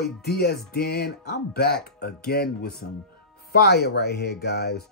boy DS Dan. I'm back again with some fire right here, guys.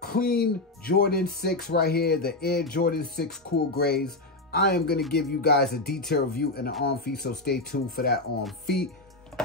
Clean Jordan 6 right here, the Air Jordan 6 Cool Grays. I am going to give you guys a detailed review and an on feet, so stay tuned for that on feet.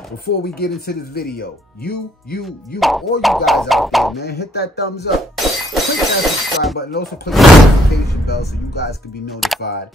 Before we get into this video, all you guys out there, man, hit that thumbs up. Click that subscribe button. Also click the notification bell so you guys can be notified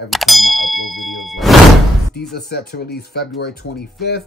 every time I upload videos like this. These are set to release February 25th.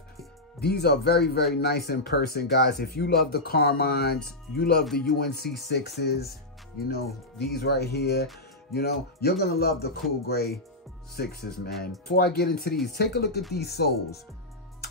These are very, very nice in person, guys. If you love the Carmines, you love the UNC 6s, you know, these right here, you know, you're going to love the Cool Gray 6s, man. Before I get into these, take a look at these soles.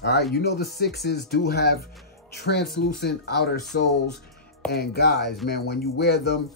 All right, you know the 6s do have translucent outer soles. And guys, man, when you wear them,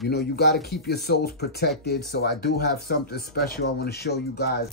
you know, you got to keep your soles protected. So I do have something special I want to show you guys.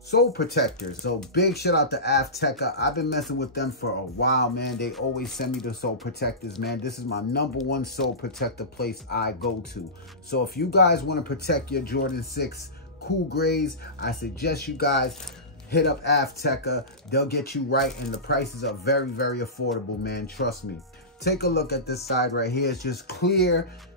Sole protectors. So big shout out to Afteca. I've been messing with them for a while, man. They always send me the sole protectors, man. This is my #1 sole protector place I go to. So if you guys want to protect your Jordan 6 Cool Grays, I suggest you guys hit up Afteca. They'll get you right, and the prices are very, very affordable, man. Trust me. Take a look at this side right here. It's just clear.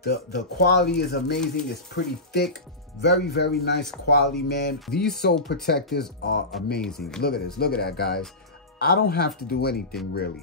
The quality is amazing. It's pretty thick. Very, very nice quality, man. These sole protectors are amazing. Look at this. Look at that, guys. I don't have to do anything, really.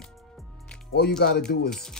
All you got to do is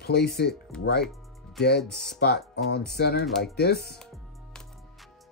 place it right dead spot on center like this.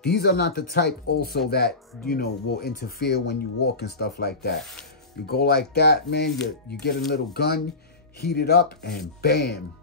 These are not the type also that, you know, will interfere when you walk and stuff like that. You go like that, man. You get a little gun, heat it up, and bam,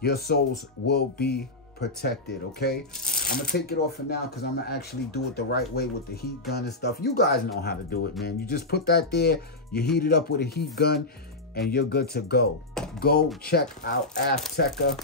your soles will be protected, okay? I'm gonna take it off for now because I'm gonna actually do it the right way with the heat gun and stuff. You guys know how to do it, man. You just put that there, you heat it up with a heat gun, and you're good to go. Go check out Afteca.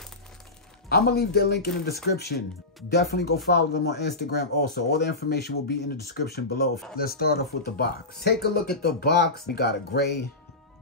I'm gonna leave their link in the description. Definitely go follow them on Instagram also. All the information will be in the description below. Let's start off with the box. Take a look at the box. We got a gray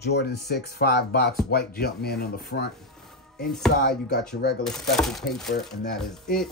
Jordan 6 5-box white Jumpman on the front. Inside, you got your regular speckled paper, and that is it.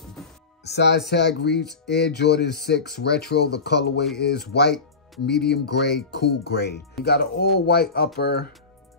Size tag reads Air Jordan 6 Retro. The colorway is white, medium gray, cool gray. You got an all white upper,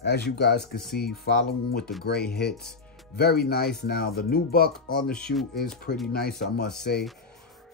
as you guys can see, following with the gray hits. Very nice. Now, the nubuck on the shoe is pretty nice, I must say.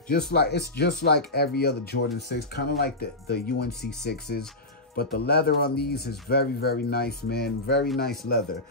It's just like every other Jordan 6, kind of like the UNC 6s. But the leather on these is very, very nice, man. Very nice leather.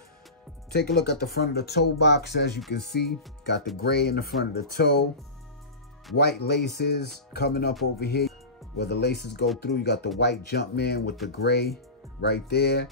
Take a look at the front of the toe box. As you can see, got the gray in the front of the toe. White laces coming up over here where the laces go through. You got the white Jumpman with the gray right there.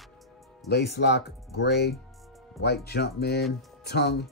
Lace lock gray. White Jumpman, tongue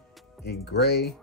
in gray.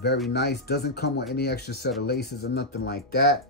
Very nice. Doesn't come with any extra set of laces or nothing like that.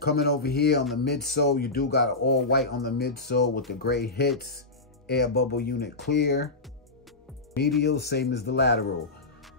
Coming over here on the midsole, you do got all white on the midsole with the gray hits. Air bubble unit clear. Medial, same as the lateral.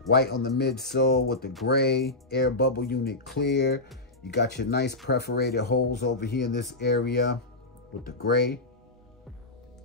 White on the midsole with the gray. Air bubble unit clear. You got your nice perforated holes over here in this area with the gray.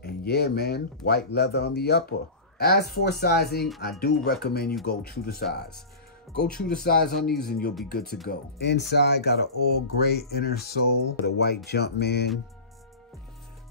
And yeah, man, white leather on the upper. As for sizing, I do recommend you go true to size. Go true to size on these and you'll be good to go. Inside, got an all gray inner sole with a white Jumpman.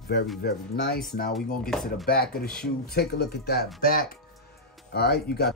Very, very nice. Now we're going to get to the back of the shoe. Take a look at that back. All right, you got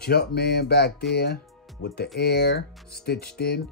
Jumpman back there with the air stitched in.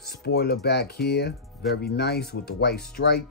Spoiler back here. Very nice with the white stripe.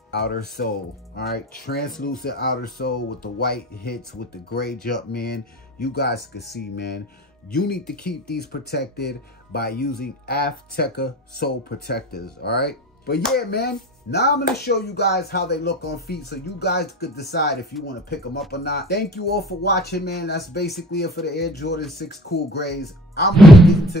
Outer sole. All right, translucent outer sole with the white hits with the gray Jumpman. You guys can see, man. You need to keep these protected by using Afteca sole protectors, all right? But yeah, man, now I'm going to show you guys how they look on feet so you guys could decide if you want to pick them up or not. Thank you all for watching, man. That's basically it for the Air Jordan 6 Cool Grays. I'm going to get into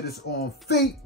this on feet.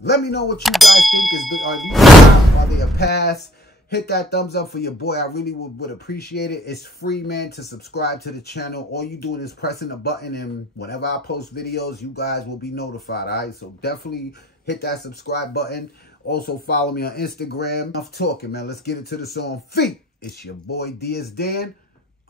Let me know what you guys think. Are these top? Are they a pass? Hit that thumbs up for your boy. I really would appreciate it. It's free, man, to subscribe to the channel. All you doing is pressing the button, and whenever I post videos, you guys will be notified, all right? So definitely hit that subscribe button. Also, follow me on Instagram. Enough talking, man. Let's get into this on feet. It's your boy, DS Dan.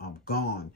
I'm gone.